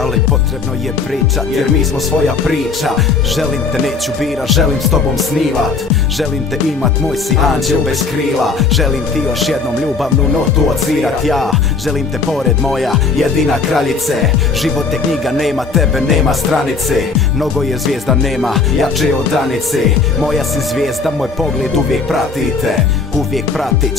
ali potrebno je pričat, jer mi smo svoja priča. Želim te, neću bira, želim s tobom snivat. Želim te imat, moj si anđel bez krila. Želim ti još jednom ljubavnu notu odsvirat ja. Želim te pored moja jedina kraljice. Život je knjiga, nema tebe, nema stranice. Mnogo je zvijezda, nema jače od danice. Moja si zvijezda, moj pogled uvijek pratite. Uvijek pratit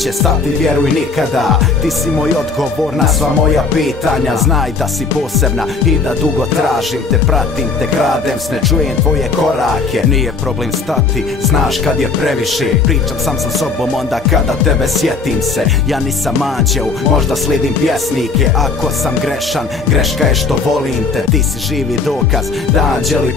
će, stati vjeruj nikada. Ti si moj odgovor na sva moja pitanja. Znaj da si posebna i da dugo tražim te, pratim te, kradem sne, čujem tvoje korake. Nije problem stati, znaš kad je previše. Pričam sam sa sobom onda kada tebe sjetim se. Ja nisam anđeo, možda slijedim pjesnike. Ako sam grešan, greška je što volim te. Ti si živi dokaz da anđeli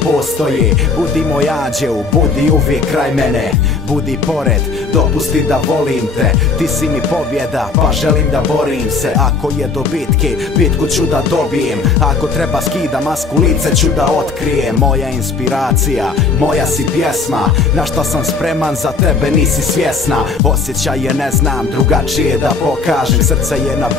postoje. Budi moj anđeo, budi uvijek kraj mene. Budi pored, dopusti da volim te. Ti si mi pobjeda, pa želim da borim se. Ako je do bitke, bitku ću da dobijem. Ako treba skida masku, lice ću da otkrijem. Moja inspiracija, moja si pjesma. Na šta sam spreman, za tebe nisi svjesna. Osjećaje ne znam, drugačije da pokažem. Srce je na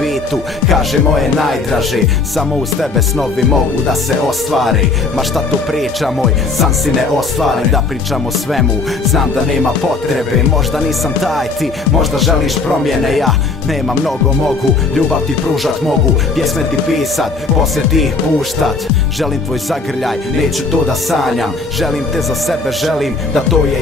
bitu, kaže moje najdraže. Samo uz tebe snovi mogu da se ostvari. Ma šta tu priča, moj san si ne ostvaren. Da pričam o svemu, znam da nema potrebe. Možda nisam taj ti, možda želiš promjene. Ja nema mnogo, mogu ljubav ti pružat, mogu pjesme ti pisat, poslije ti ih puštat. Želim tvoj zagrljaj, neću to da sanjam. Želim te za sebe, želim da to je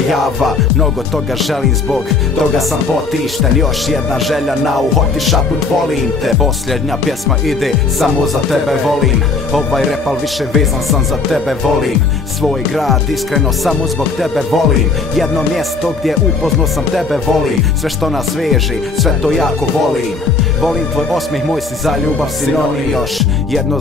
java. Mnogo toga želim, zbog toga sam potišten. Još jedna želja na uho ti šaput, volim te. Posljednja pjesma ide, samo za tebe volim. Ovaj rap, al više vezan sam za tebe, volim svoj grad, iskreno samo zbog tebe volim. Jedno mjesto gdje upoznao sam tebe, volim sve što nas veže, sve to jako volim. Volim tvoj osmijeh, moj si za ljubav sinonim. Još jedno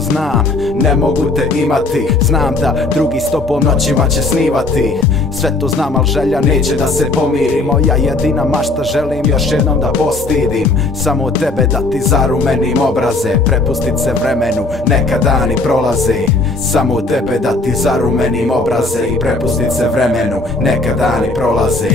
znam, ne mogu te imati. Znam da drugi s tobom noćima će snivati. Sve to znam, al želja neće da se pomiri. Moja jedina mašta, želim još jednom da postidim. Samo tebe da ti zarumenim obraze. Prepustit se vremenu, neka dani prolaze. Samo tebe da ti zarumenim obraze. I prepustit se vremenu, neka dani prolaze.